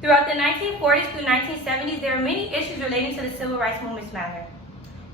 Throughout the 1940s through 1970s, there were many issues relating to the civil rights movement's matter.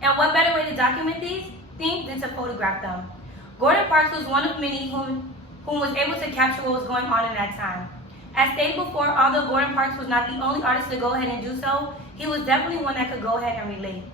And what better way to document these things than to photograph them? Gordon Parks was one of many whom was able to capture what was going on in that time. As stated before, although Gordon Parks was not the only artist to go ahead and do so, he was definitely one that could go ahead and relate.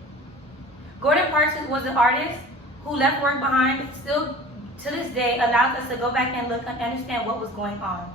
Gordon Parks was an artist who left work behind, still to this day allows us to go back and look and understand what was going on.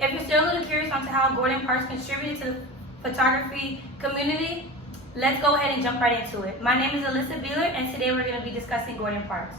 If you're still a little curious on how Gordon Parks contributed to the photography community, let's go ahead and jump right into it. My name is Alyssa Beeler, and today we're going to be discussing Gordon Parks.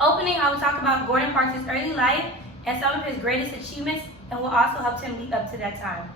Opening, I will talk about Gordon Parks' early life and some of his greatest achievements, and will also help him lead up to that time.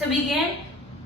To begin,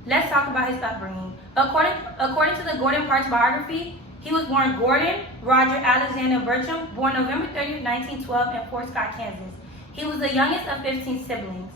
let's talk about his upbringing. According to the Gordon Parks biography, he was born Gordon Roger Alexander Bertram, born November 30, 1912 in Fort Scott, Kansas. He was the youngest of 15 siblings.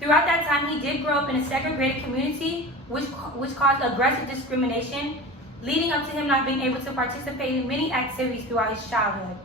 Throughout that time, he did grow up in a segregated community, which caused aggressive discrimination, leading up to him not being able to participate in many activities throughout his childhood.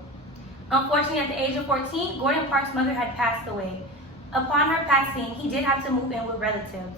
Unfortunately, at the age of 14, Gordon Parks' mother had passed away. Upon her passing, he did have to move in with relatives.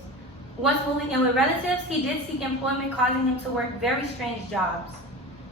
Once moving in with relatives, he did seek employment, causing him to work very strange jobs.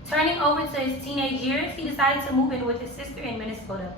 Turning over to his teenage years, he decided to move in with his sister in Minnesota.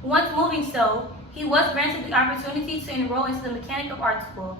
Once moving so, he was granted the opportunity to enroll into the Mechanic of Art School.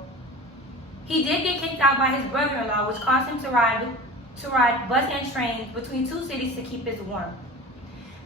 He did get kicked out by his brother-in-law, which caused him to ride bus and trains between two cities to keep his warm.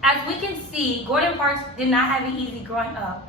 As we can see, Gordon Parks did not have it easy growing up.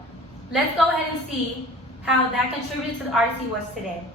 Let's go ahead and see how that contributed to the artist he was today.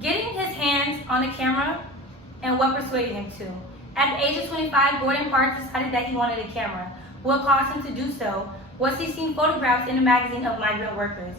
Getting his hands on the camera and what persuaded him to. At the age of 25, Gordon Parks decided that he wanted a camera. What caused him to do so was he seen photographs in a magazine of migrant workers.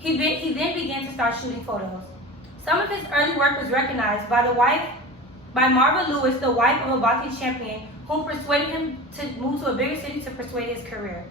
He then began to start shooting photos. Some of his early work was recognized by Marva Lewis, the wife of a boxing champion, whom persuaded him to move to a bigger city to persuade his career.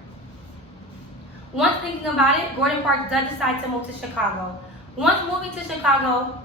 Once thinking about it, Gordon Parks does decide to move to Chicago. Once moving to Chicago,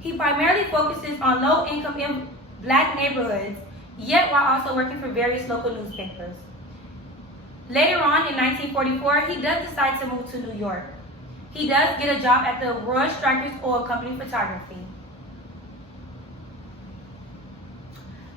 he primarily focuses on low-income Black neighborhoods, yet while also working for various local newspapers. Later on, in 1944, he does decide to move to New York. He does get a job at the Roy Stryker's Oil Company Photography.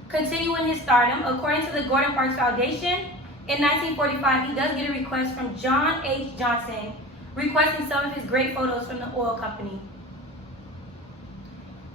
Continuing his stardom, according to the Gordon Parks Foundation, in 1945, he does get a request from John H. Johnson requesting some of his great photos from the oil company.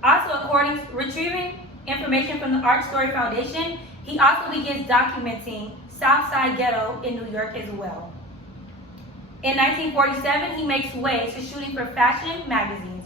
Also, retrieving information from the Art Story Foundation, he also begins documenting Southside Ghetto in New York as well. In 1947, he makes way to shooting for fashion magazines.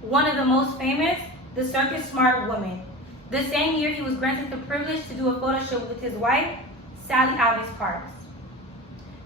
One of the most famous, the Circus Smart Woman. The same year, he was granted the privilege to do a photo shoot with his wife, Sally Alvis Parks.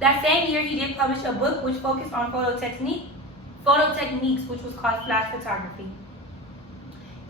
That same year, he did publish a book which focused on photo techniques, which was called flash photography.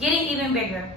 Getting even bigger,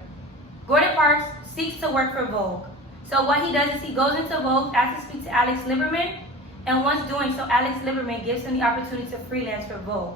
Gordon Parks seeks to work for Vogue. So what he does is he goes into Vogue, asks to speak to Alex Liberman, and once doing so, Alex Liberman gives him the opportunity to freelance for Vogue.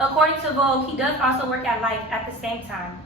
According to Vogue, he does also work at Life at the same time.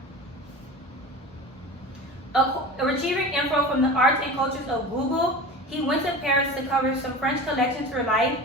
Retrieving info from the arts and cultures of Google, he went to Paris to cover some French collections for Life.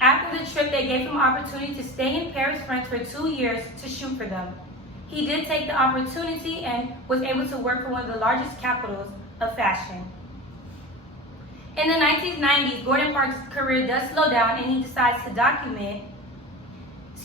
After the trip, they gave him an opportunity to stay in Paris, France for 2 years to shoot for them. He did take the opportunity and was able to work for one of the largest capitals of fashion. In the 1990s, Gordon Parks' career does slow down and he decides to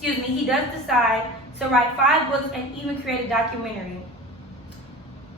he does decide to write 5 books and even create a documentary.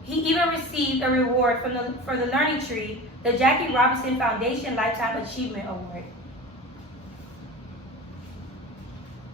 He even received a reward for the Learning Tree, the Jackie Robinson Foundation Lifetime Achievement Award.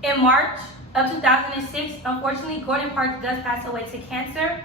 In March of 2006, unfortunately, Gordon Parks does pass away to cancer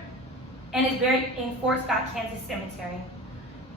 and is buried in Fort Scott, Kansas Cemetery.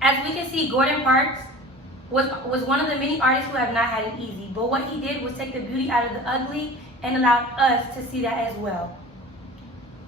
As we can see, Gordon Parks was one of the many artists who have not had it easy, but what he did was take the beauty out of the ugly and allowed us to see that as well.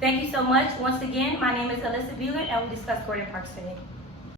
Thank you so much. Once again, my name is Alyssa Beeler, and we discussed Gordon Parks today.